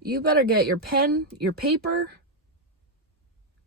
you better get your pen, your paper,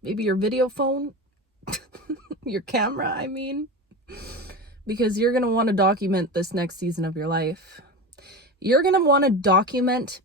maybe your video phone, your camera, I mean, because you're going to want to document this next season of your life. You're going to want to document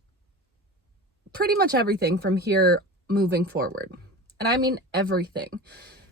pretty much everything from here moving forward. And I mean everything.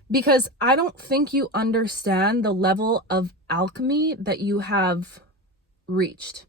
Because I don't think you understand the level of alchemy that you have reached.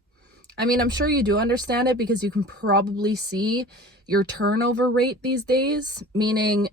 I mean, I'm sure you do understand it because you can probably see your turnover rate these days, meaning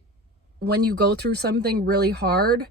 when you go through something really hard,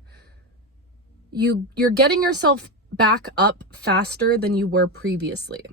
you're getting yourself back up faster than you were previously.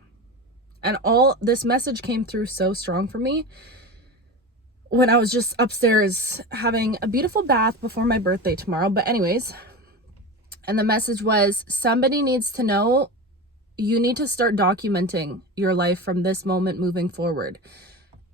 And all this message came through so strong for me when I was just upstairs having a beautiful bath before my birthday tomorrow. But anyways, and the message was, somebody needs to know you need to start documenting your life from this moment moving forward.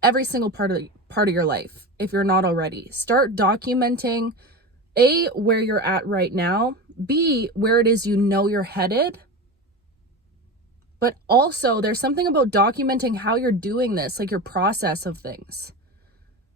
Every single part of your life, if you're not already. Start documenting A, where you're at right now, B, where it is you know you're headed. But also, there's something about documenting how you're doing this, like your process of things.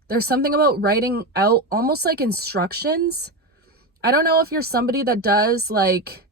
There's something about writing out almost like instructions. I don't know if you're somebody that does like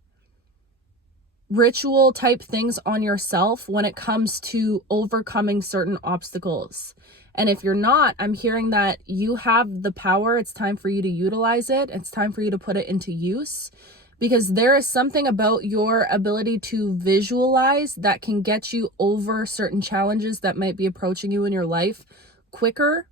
ritual type things on yourself when it comes to overcoming certain obstacles. And if you're not, I'm hearing that you have the power. It's time for you to utilize it. It's time for you to put it into use, because there is something about your ability to visualize that can get you over certain challenges that might be approaching you in your life quicker,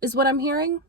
is what I'm hearing.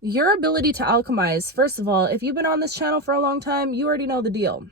Your ability to alchemize, first of all, if you've been on this channel for a long time, you already know the deal.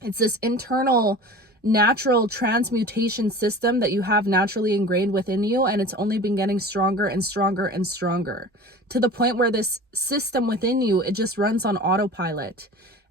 It's this internal natural transmutation system that you have naturally ingrained within you, and it's only been getting stronger and stronger and stronger, to the point where this system within you, it just runs on autopilot.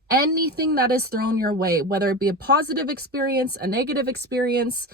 Anything that is thrown your way, whether it be a positive experience, a negative experience,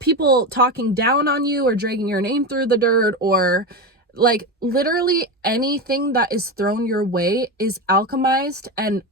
people talking down on you or dragging your name through the dirt, or like literally anything that is thrown your way is alchemized and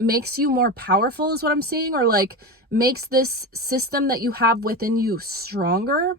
makes you more powerful, is what I'm seeing, or like makes this system that you have within you stronger.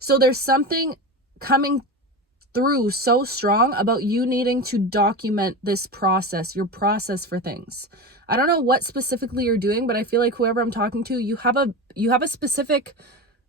So there's something coming through so strong about you needing to document this process, your process for things. I don't know what specifically you're doing, but I feel like whoever I'm talking to, you have a specific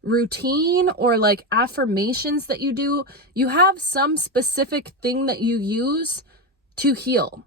routine or like affirmations that you do. You have some specific thing that you use to heal.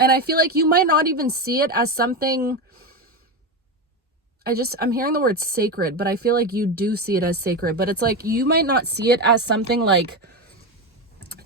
And I feel like you might not even see it as something, I'm hearing the word sacred, but I feel like you do see it as sacred. But it's like, you might not see it as something like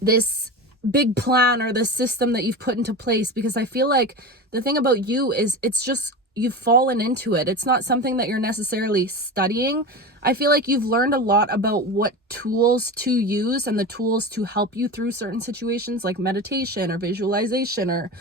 this big plan or this system that you've put into place, because I feel like the thing about you is it's just, you've fallen into it. It's not something that you're necessarily studying. I feel like you've learned a lot about what tools to use and the tools to help you through certain situations, like meditation or visualization or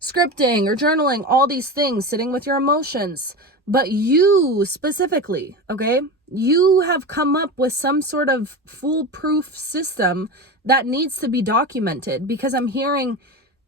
scripting or journaling, all these things, sitting with your emotions. But you specifically, okay, you have come up with some sort of foolproof system that needs to be documented, because I'm hearing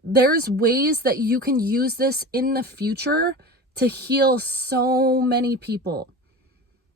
there's ways that you can use this in the future to heal so many people.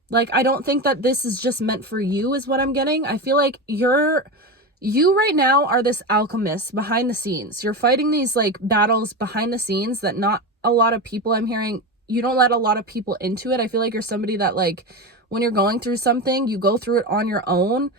Like, I don't think that this is just meant for you, is what I'm getting. I feel like you right now are this alchemist behind the scenes. You're fighting these like battles behind the scenes that not a lot of people, I'm hearing, you don't let a lot of people into it. I feel like you're somebody that, like, when you're going through something, you go through it on your own.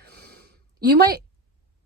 You might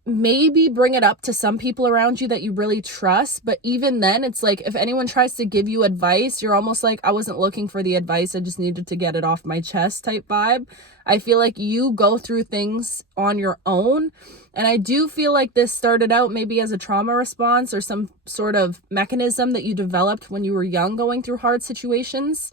maybe bring it up to some people around you that you really trust, but even then, it's like, if anyone tries to give you advice, you're almost like, I wasn't looking for the advice, I just needed to get it off my chest type vibe. I feel like you go through things on your own, and I do feel like this started out maybe as a trauma response or some sort of mechanism that you developed when you were young going through hard situations.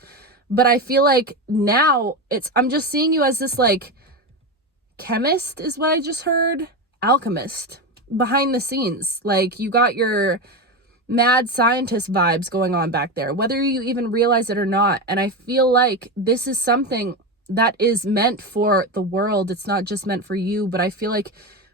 But I feel like now I'm just seeing you as this like chemist, is what I just heard. Alchemist behind the scenes. Like, you got your mad scientist vibes going on back there, whether you even realize it or not. And I feel like this is something that is meant for the world. It's not just meant for you, but I feel like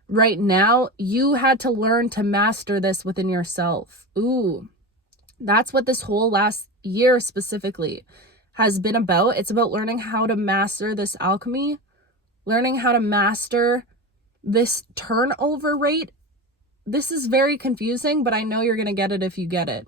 right now you had to learn to master this within yourself. Ooh, that's what this whole last year specifically has been about. It's about learning how to master this alchemy learning how to master this turnover rate. This is very confusing, but I know you're going to get it if you get it.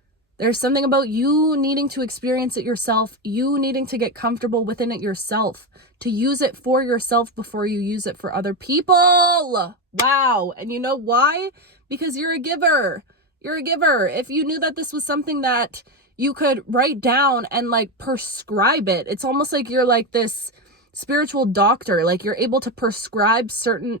There's something about you needing to experience it yourself, you needing to get comfortable within it yourself, to use it for yourself before you use it for other people. Wow. And you know why? Because you're a giver. You're a giver. If you knew that this was something that you could write down and like prescribe it, it's almost like you're like this spiritual doctor, like you're able to prescribe certain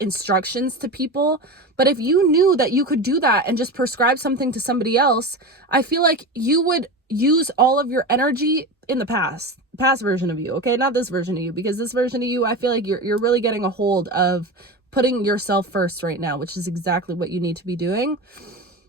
instructions to people. But if you knew that you could do that and just prescribe something to somebody else, I feel like you would use all of your energy in the past version of you. Okay, not this version of you, because this version of you, I feel like you're really getting a hold of putting yourself first right now, which is exactly what you need to be doing.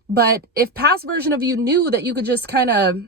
But if past version of you knew that you could just kind of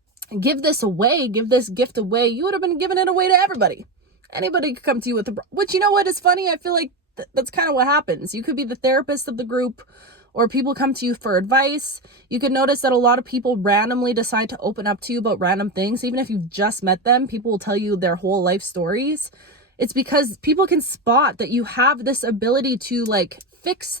give this away, give this gift away, you would have been giving it away to everybody. Anybody could come to you with which, you know what is funny? I feel like that's kind of what happens. You could be the therapist of the group, or people come to you for advice. You could notice that a lot of people randomly decide to open up to you about random things. Even if you've just met them, people will tell you their whole life stories. It's because people can spot that you have this ability to like fix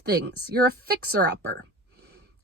things. You're a fixer-upper.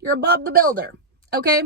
You're a Bob the Builder, okay?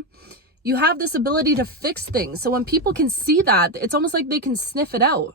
You have this ability to fix things. So when people can see that, it's almost like they can sniff it out.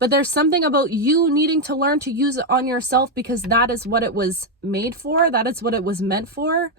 But there's something about you needing to learn to use it on yourself, because that is what it was made for. That is what it was meant for.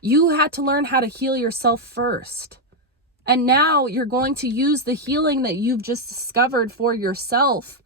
You had to learn how to heal yourself first. And now you're going to use the healing that you've just discovered for yourself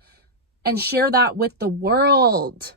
and share that with the world.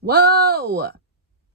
Whoa.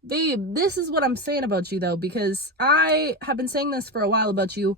Babe, this is what I'm saying about you though, because I have been saying this for a while about you.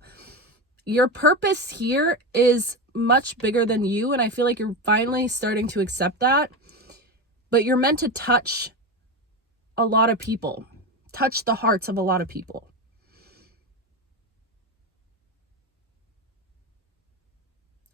Your purpose here is much bigger than you, and I feel like you're finally starting to accept that. But you're meant to touch a lot of people, touch the hearts of a lot of people.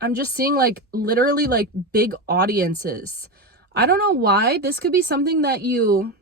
I'm just seeing like literally like big audiences. I don't know why. This could be something that you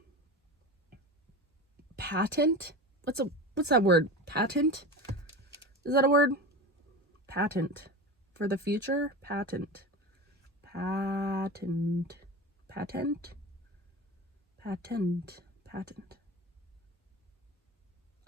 patent. What's that word? Patent? Is that a word? Patent. For the future? Patent. A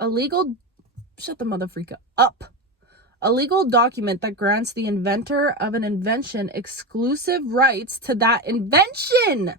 legal, shut the mother freaka up. A legal document that grants the inventor of an invention exclusive rights to that invention,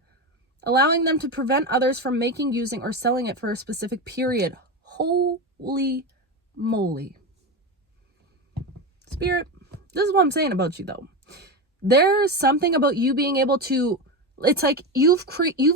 allowing them to prevent others from making, using, or selling it for a specific period. Holy moly. Spirit, this is what I'm saying about you though. There's something about you being able to, it's like you've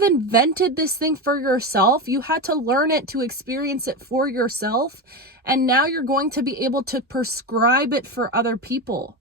invented this thing for yourself. You had to learn it to experience it for yourself. And now you're going to be able to prescribe it for other people.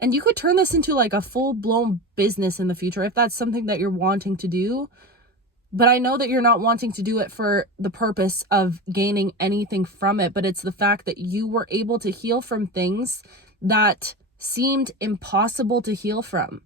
And you could turn this into like a full-blown business in the future if that's something that you're wanting to do. But I know that you're not wanting to do it for the purpose of gaining anything from it, but it's the fact that you were able to heal from things that seemed impossible to heal from.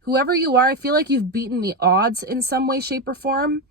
Whoever you are, I feel like you've beaten the odds in some way, shape, or form.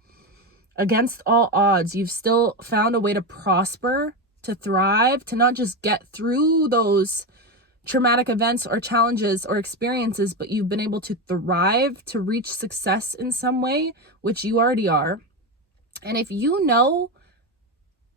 Against all odds, you've still found a way to prosper, to thrive, to not just get through those traumatic events or challenges or experiences, but you've been able to thrive, to reach success in some way, which you already are. And if you know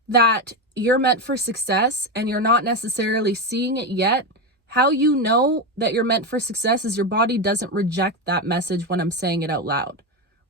that you're meant for success and you're not necessarily seeing it yet, how you know that you're meant for success is your body doesn't reject that message when I'm saying it out loud.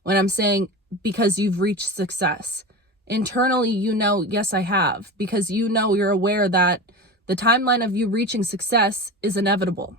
When I'm saying, because you've reached success. Internally, you know, yes, I have, because you know, you're aware that the timeline of you reaching success is inevitable.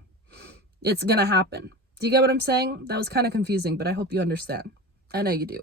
It's going to happen. Do you get what I'm saying? That was kind of confusing, but I hope you understand. I know you do.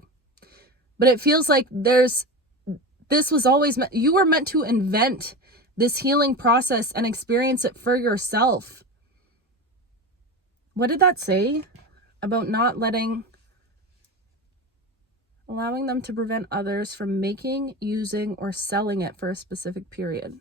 But it feels like this was always meant, you were meant to invent this healing process and experience it for yourself. What did that say about not allowing them to prevent others from making, using, or selling it for a specific period?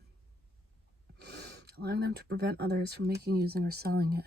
Allowing them to prevent others from making, using, or selling it.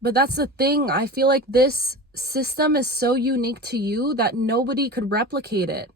But that's the thing. I feel like this system is so unique to you that nobody could replicate it.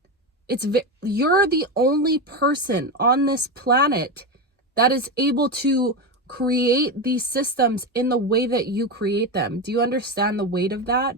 You're the only person on this planet that is able to create these systems in the way that you create them. Do you understand the weight of that?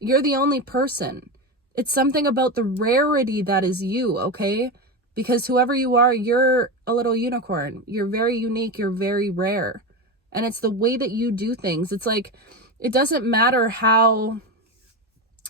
You're the only person. It's something about the rarity that is you, okay? Because whoever you are, you're a little unicorn. You're very unique. You're very rare. And it's the way that you do things. It's like, it doesn't matter how,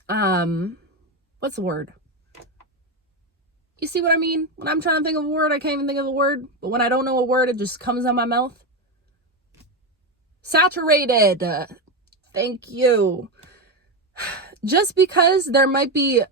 what's the word? You see what I mean? When I'm trying to think of a word, I can't even think of the word. But when I don't know a word, it just comes out my mouth. Saturated. Thank you. Just because there might be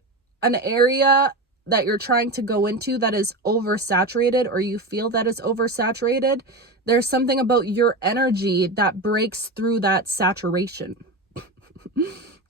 an area that you're trying to go into that is oversaturated, or you feel that is oversaturated, there's something about your energy that breaks through that saturation.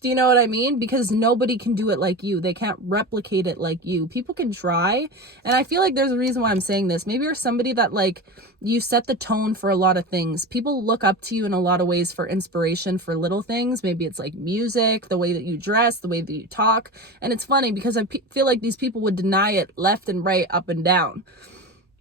Do you know what I mean? Because nobody can do it like you. They can't replicate it like you. People can try. And I feel like there's a reason why I'm saying this. Maybe you're somebody that, like, you set the tone for a lot of things. People look up to you in a lot of ways for inspiration for little things. Maybe it's like music, the way that you dress, the way that you talk. And it's funny because I feel like these people would deny it left and right, up and down.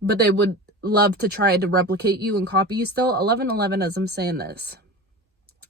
But they would love to try to replicate you and copy you still. 11:11 as I'm saying this.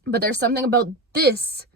But there's something about this,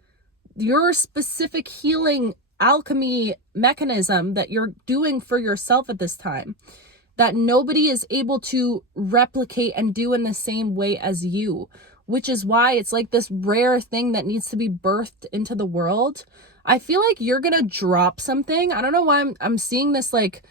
your specific healing alchemy mechanism that you're doing for yourself at this time, that nobody is able to replicate and do in the same way as you, which is why it's like this rare thing that needs to be birthed into the world. I feel like you're gonna drop something. I don't know why I'm seeing this, like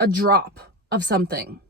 a drop of something.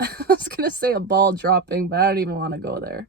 I was gonna say a ball dropping, but I don't even want to go there.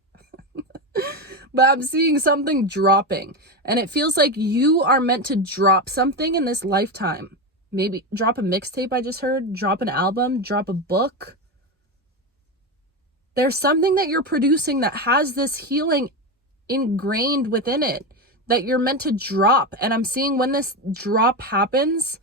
But I'm seeing something dropping, and it feels like you are meant to drop something in this lifetime. Maybe drop a mixtape, I just heard, drop an album, drop a book. There's something that you're producing that has this healing ingrained within it that you're meant to drop. And I'm seeing when this drop happens,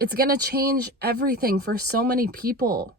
it's going to change everything for so many people,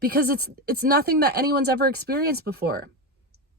because it's nothing that anyone's ever experienced before.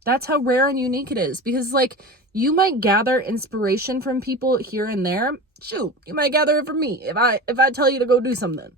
That's how rare and unique it is. Because, like, you might gather inspiration from people here and there. Shoot, you might gather it from me if I tell you to go do something.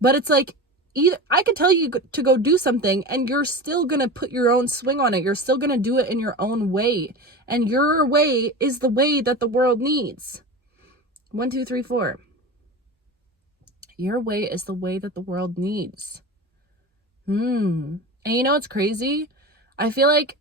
But it's like, either I could tell you to go do something and you're still going to put your own swing on it. You're still going to do it in your own way. And your way is the way that the world needs. 1, 2, 3, 4. Your way is the way that the world needs. And you know what's crazy? I feel like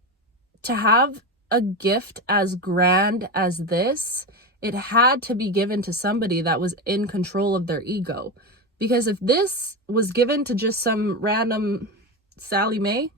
to have a gift as grand as this, it had to be given to somebody that was in control of their ego. Because if this was given to just some random Sally Mae,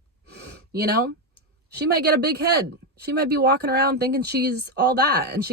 you know, she might get a big head. She might be walking around thinking she's all that. And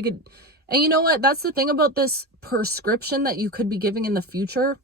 you know what? That's the thing about this prescription that you could be giving in the future.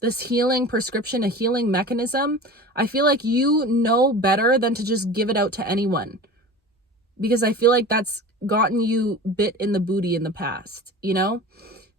This healing prescription, a healing mechanism. I feel like you know better than to just give it out to anyone. Because I feel like that's gotten you bit in the booty in the past, you know?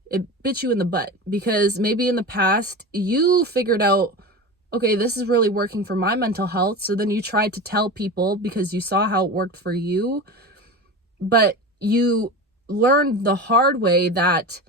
It bit you in the butt. Because maybe in the past, you figured out, okay, this is really working for my mental health. So then you tried to tell people because you saw how it worked for you. But you learned the hard way that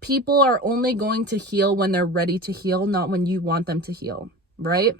people are only going to heal when they're ready to heal, not when you want them to heal, right?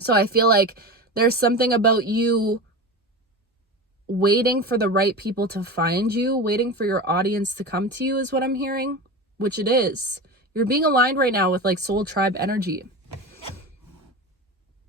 So I feel like there's something about you waiting for the right people to find you, waiting for your audience to come to you is what I'm hearing, which it is. You're being aligned right now with like soul tribe energy.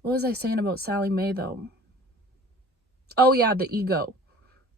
What was I saying about Sally Mae though? Oh yeah, the ego.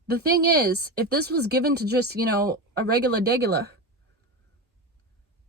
The thing is, if this was given to just, you know, a regular degula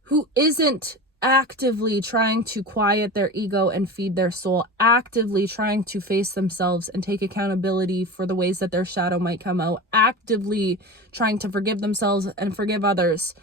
who isn't actively trying to quiet their ego and feed their soul, actively trying to face themselves and take accountability for the ways that their shadow might come out, actively trying to forgive themselves and forgive others.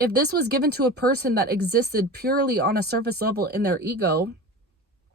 If this was given to a person that existed purely on a surface level in their ego,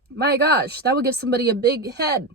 my gosh, that would give somebody a big head.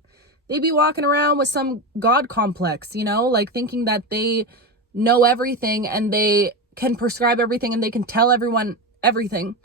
They'd be walking around with some God complex, you know, like thinking that they know everything and they can prescribe everything and they can tell everyone everything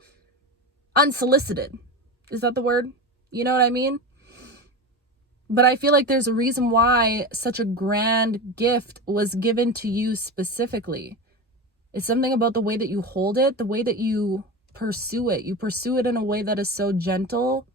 unsolicited. Is that the word? You know what I mean? But I feel like there's a reason why such a grand gift was given to you specifically. It's something about the way that you hold it, the way that you pursue it. You pursue it in a way that is so gentle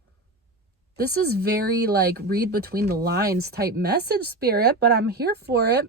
This is very like read between the lines type message, Spirit, but I'm here for it.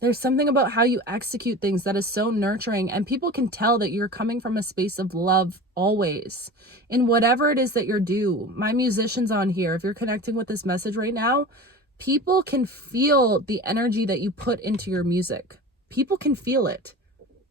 There's something about how you execute things that is so nurturing, and people can tell that you're coming from a space of love always in whatever it is that you're doing. My musicians on here, if you're connecting with this message right now, people can feel the energy that you put into your music. People can feel it.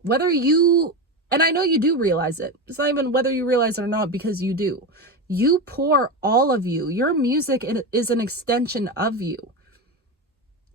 Whether you, and I know you do realize it. It's not even whether you realize it or not, because you do. You pour all of you. Your music is an extension of you.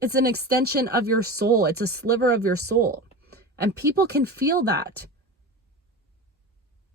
It's an extension of your soul. It's a sliver of your soul. And people can feel that.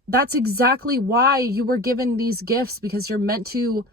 That's exactly why you were given these gifts, because you're meant to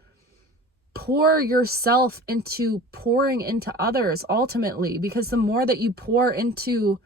pour yourself into pouring into others ultimately. Because the more that you pour into,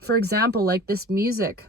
for example, like this music,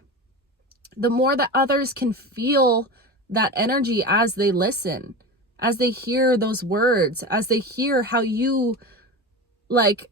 the more that others can feel that energy as they listen, as they hear those words, as they hear how you, like,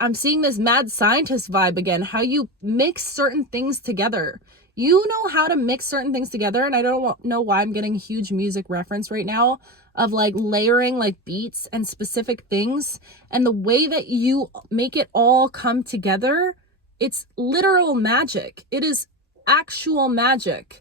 I'm seeing this mad scientist vibe again, how you mix certain things together. You know how to mix certain things together, and I don't know why I'm getting a huge music reference right now of like layering like beats and specific things, and the way that you make it all come together, it's literal magic. It is actual magic.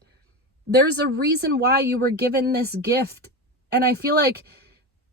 There's a reason why you were given this gift, and I feel like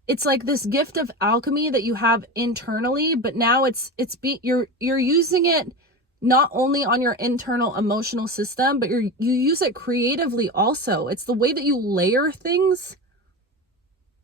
it's like this gift of alchemy that you have internally, but now you're using it not only on your internal emotional system, but you use it creatively also. It's the way that you layer things.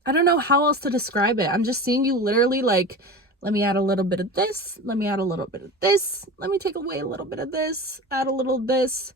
I don't know how else to describe it. I'm just seeing you literally like, let me add a little bit of this, let me add a little bit of this, let me take away a little bit of this, add a little of this.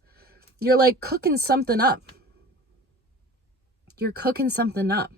You're like cooking something up. You're cooking something up.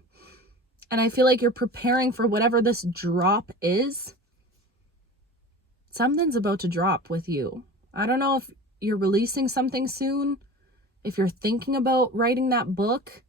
And I feel like you're preparing for whatever this drop is. Something's about to drop with you. I don't know if you're releasing something soon, if you're thinking about writing that book.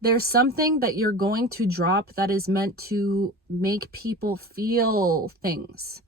There's something that you're going to drop that is meant to make people feel things.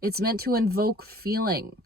It's meant to invoke feeling,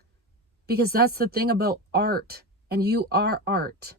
because that's the thing about art, and you are art.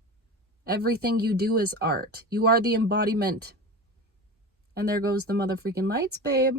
Everything you do is art. You are the embodiment. And there goes the motherfucking lights, babe.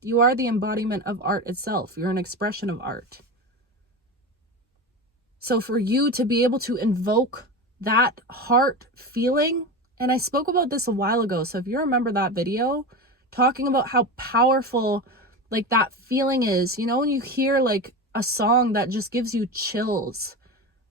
You are the embodiment of art itself. You're an expression of art. So for you to be able to invoke that heart feeling, and I spoke about this a while ago, so if you remember that video, talking about how powerful like that feeling is, you know, when you hear like a song that just gives you chills,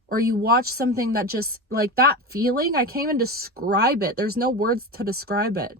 or you watch something that just like that feeling, I can't even describe it. There's no words to describe it.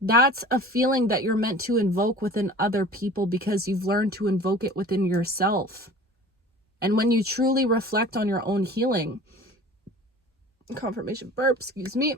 That's a feeling that you're meant to invoke within other people, because you've learned to invoke it within yourself. And when you truly reflect on your own healing, confirmation burp, excuse me.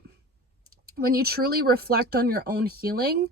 When you truly reflect on your own healing,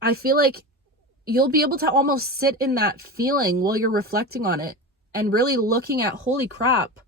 I feel like you'll be able to almost sit in that feeling while you're reflecting on it and really looking at, holy crap,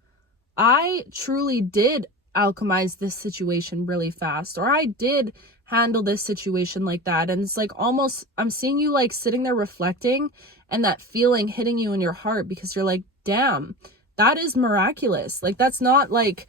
I truly did alchemize this situation really fast, or I did handle this situation like that. And it's like almost, I'm seeing you like sitting there reflecting, and that feeling hitting you in your heart, because you're like, damn, that is miraculous. Like, that's not like,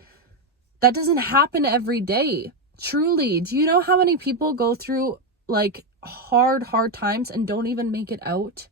that doesn't happen every day. Truly. Do you know how many people go through like hard times and don't even make it out?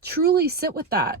Truly sit with that.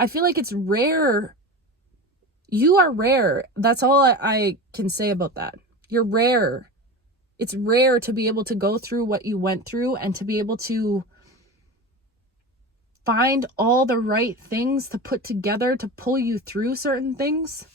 I feel like it's rare. You are rare. That's all I can say about that. You're rare. It's rare to be able to go through what you went through, and to be able to find all the right things to put together to pull you through certain things.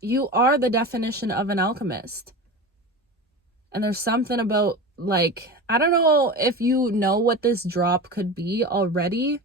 You are the definition of an alchemist. And there's something about, like, I don't know if you know what this drop could be already,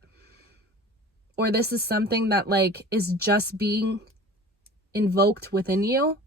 or this is something that like is just being invoked within you.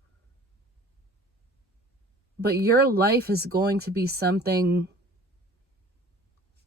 But your life is going to be something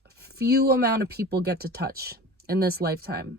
few amount of people get to touch in this lifetime.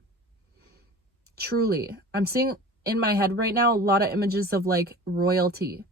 Truly. I'm seeing in my head right now a lot of images of like royalty.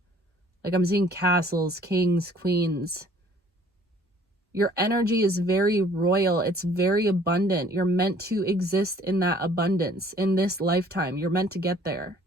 Like I'm seeing castles, kings, queens. Your energy is very royal. It's very abundant. You're meant to exist in that abundance in this lifetime. You're meant to get there.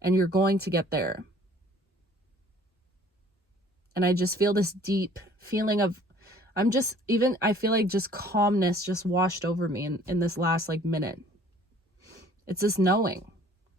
and you're going to get there. And I just feel this deep feeling of, I feel like just calmness just washed over me in this last like minute. It's this knowing.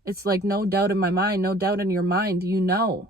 It's like no doubt in my mind, no doubt in your mind. You know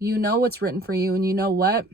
what's written for you. And you know what?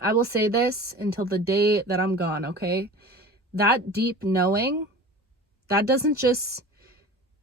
I will say this until the day that I'm gone, okay? That deep knowing, that doesn't just,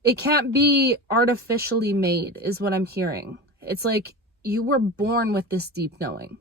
it can't be artificially made, is what I'm hearing. It's like you were born with this deep knowing.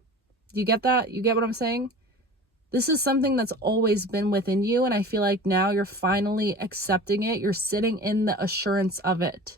Do you get that? You get what I'm saying? This is something that's always been within you, and I feel like now you're finally accepting it. You're sitting in the assurance of it.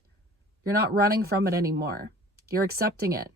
You're not running from it anymore. You're accepting it.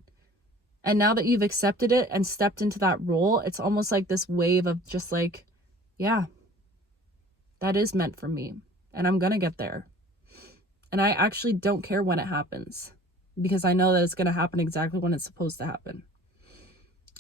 And now that you've accepted it and stepped into that role, it's almost like this wave of just like, yeah, that is meant for me, and I'm gonna get there. And I actually don't care when it happens, because I know that it's gonna happen exactly when it's supposed to happen.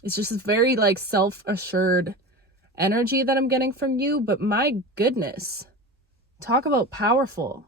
It's just this very like self-assured energy that I'm getting from you. But my goodness, talk about powerful.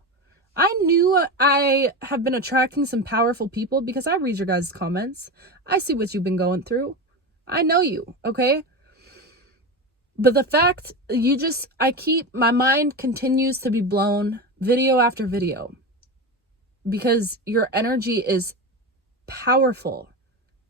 I knew I have been attracting some powerful people because I read your guys' comments. I see what you've been going through. I know you, okay? But the fact my mind continues to be blown video after video, because your energy is powerful.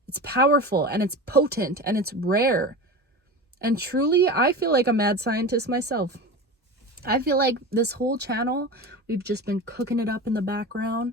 It's powerful and it's potent and it's rare. And truly, I feel like a mad scientist myself. I feel like this whole channel, we've just been cooking it up in the background,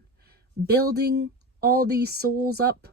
building all these souls up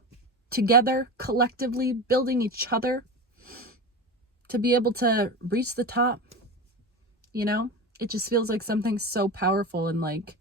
together, collectively, building each other to be able to reach the top. You know, it just feels like something so powerful and like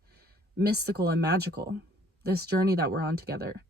mystical and magical, this journey that we're on together.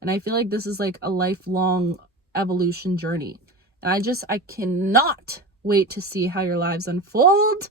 And I feel like this is like a lifelong evolution journey. And I cannot wait to see how your lives unfold.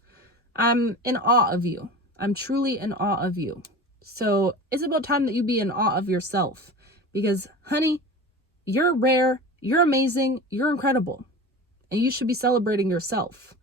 I'm in awe of you. I'm truly in awe of you. So it's about time that you be in awe of yourself, because honey, you're rare, you're amazing, you're incredible. And you should be celebrating yourself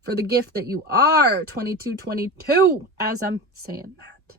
for the gift that you are. 2222, as I'm saying that.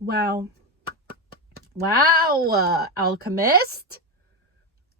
Wow. Wow, alchemist.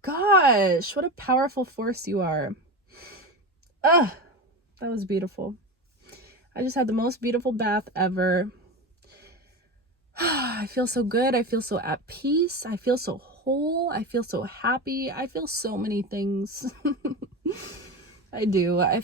Gosh, what a powerful force you are. That was beautiful. I just had the most beautiful bath ever. I feel so good. I feel so at peace. I feel so whole. I feel so happy. I feel so many things. I do. I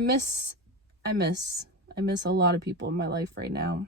miss a lot of people in my life right now.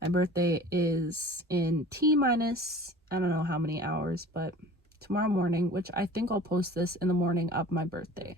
My birthday is in T-minus, I don't know how many hours, but tomorrow morning, which I think I'll post this in the morning of my birthday.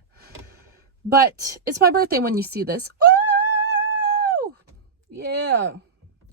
But it's my birthday when you see this. Woo! Yeah.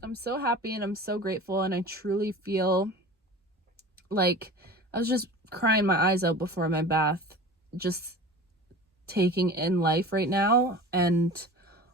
I'm so happy and I'm so grateful, and I truly feel like I was just crying my eyes out before my bath, just taking in life right now, and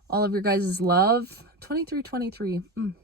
all of your guys' love. 2323.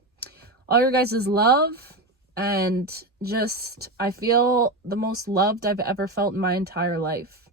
All your guys' love, and just I feel the most loved I've ever felt in my entire life,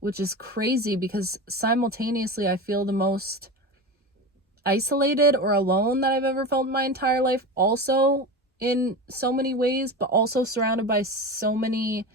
which is crazy because simultaneously I feel the most isolated or alone that I've ever felt in my entire life, also in so many ways, but also surrounded by so many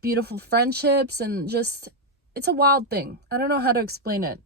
beautiful friendships, and just it's a wild thing. I don't know how to explain it.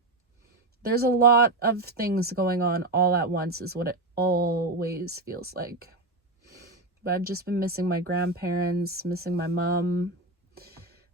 There's a lot of things going on all at once is what it always feels like. But I've just been missing my grandparents, missing my mom,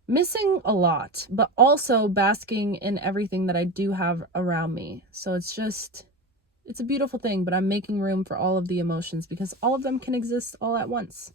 missing a lot, but also basking in everything that I do have around me. So it's a beautiful thing, but I'm making room for all of the emotions because all of them can exist all at once.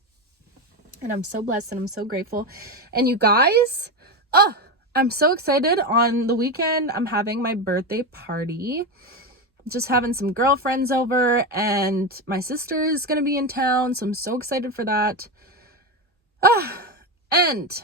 And I'm so blessed and I'm so grateful. And you guys, I'm so excited. On the weekend, I'm having my birthday party. Just having some girlfriends over, and my sister is going to be in town, so I'm so excited for that. And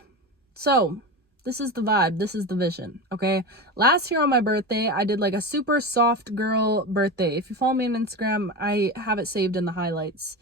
so this is the vibe. This is the vision, okay? Last year on my birthday, I did like a super soft girl birthday. If you follow me on Instagram, I have it saved in the highlights.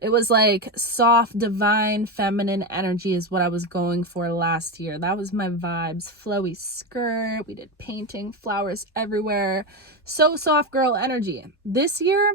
It was like soft, divine, feminine energy is what I was going for last year. That was my vibes. Flowy skirt. We did painting, flowers everywhere. So soft girl energy. This year,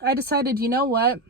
I decided, you know what?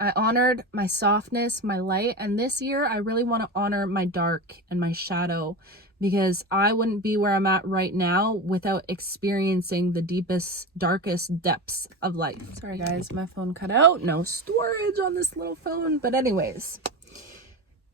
I honored my softness, my light, and this year I really want to honor my dark and my shadow, because I wouldn't be where I'm at right now without experiencing the deepest, darkest depths of life. Sorry guys, my phone cut out. No storage on this little phone. But anyways,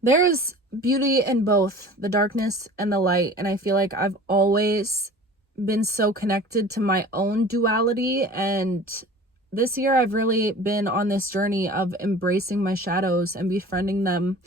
there's beauty in both the darkness and the light, and I feel like I've always been so connected to my own duality, and this year I've really been on this journey of embracing my shadows and befriending them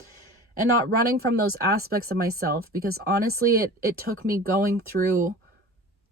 and not running from those aspects of myself, because honestly it took me going through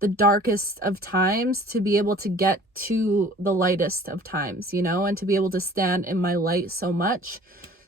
the darkest of times to be able to get to the lightest of times, you know, and to be able to stand in my light so much.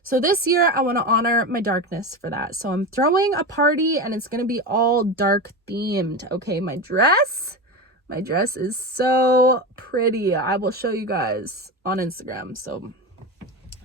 So this year I want to honor my darkness for that. So I'm throwing a party and it's going to be all dark themed. Okay, my dress is so pretty. I will show you guys on Instagram, so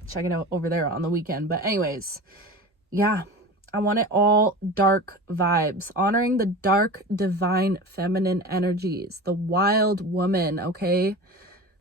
check it out over there on the weekend. But anyways, yeah, I want it all dark vibes, honoring the dark, divine, feminine energies, the wild woman, okay?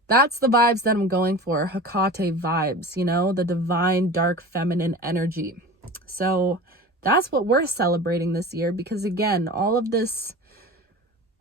That's the vibes that I'm going for, Hecate vibes, you know, the divine, dark, feminine energy. So that's what we're celebrating this year, because again, all of this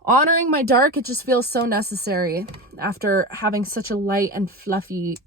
honoring my dark, it just feels so necessary after having such a light and fluffy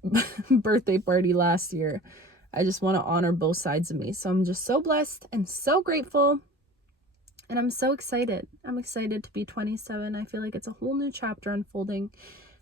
birthday party last year. I just want to honor both sides of me. So I'm just so blessed and so grateful. And I'm so excited. I'm excited to be 27. I feel like it's a whole new chapter unfolding.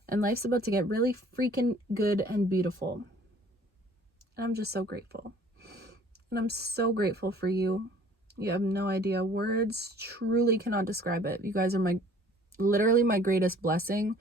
And life's about to get really freaking good and beautiful. And I'm just so grateful. And I'm so grateful for you. You have no idea. Words truly cannot describe it. You guys are literally my greatest blessing.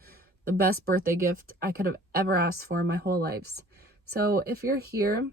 The best birthday gift I could have ever asked for in my whole life. So if you're here,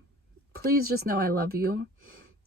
please just know I love you.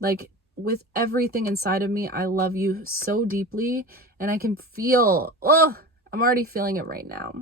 Like, with everything inside of me, I love you so deeply. And I can feel, I'm already feeling it right now.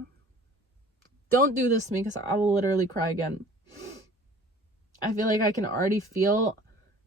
Don't do this to me, because I will literally cry again. I feel like I can already feel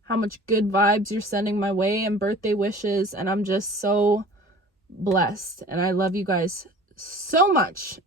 how much good vibes you're sending my way and birthday wishes, and I'm just so blessed. And I love you guys so much.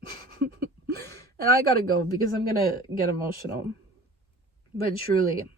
And I gotta go because I'm gonna get emotional. But truly,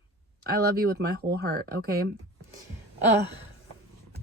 I love you with my whole heart, okay? I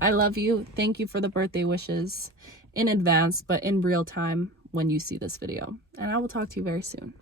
love you. Thank you for the birthday wishes in advance, but in real time when you see this video. And I will talk to you very soon.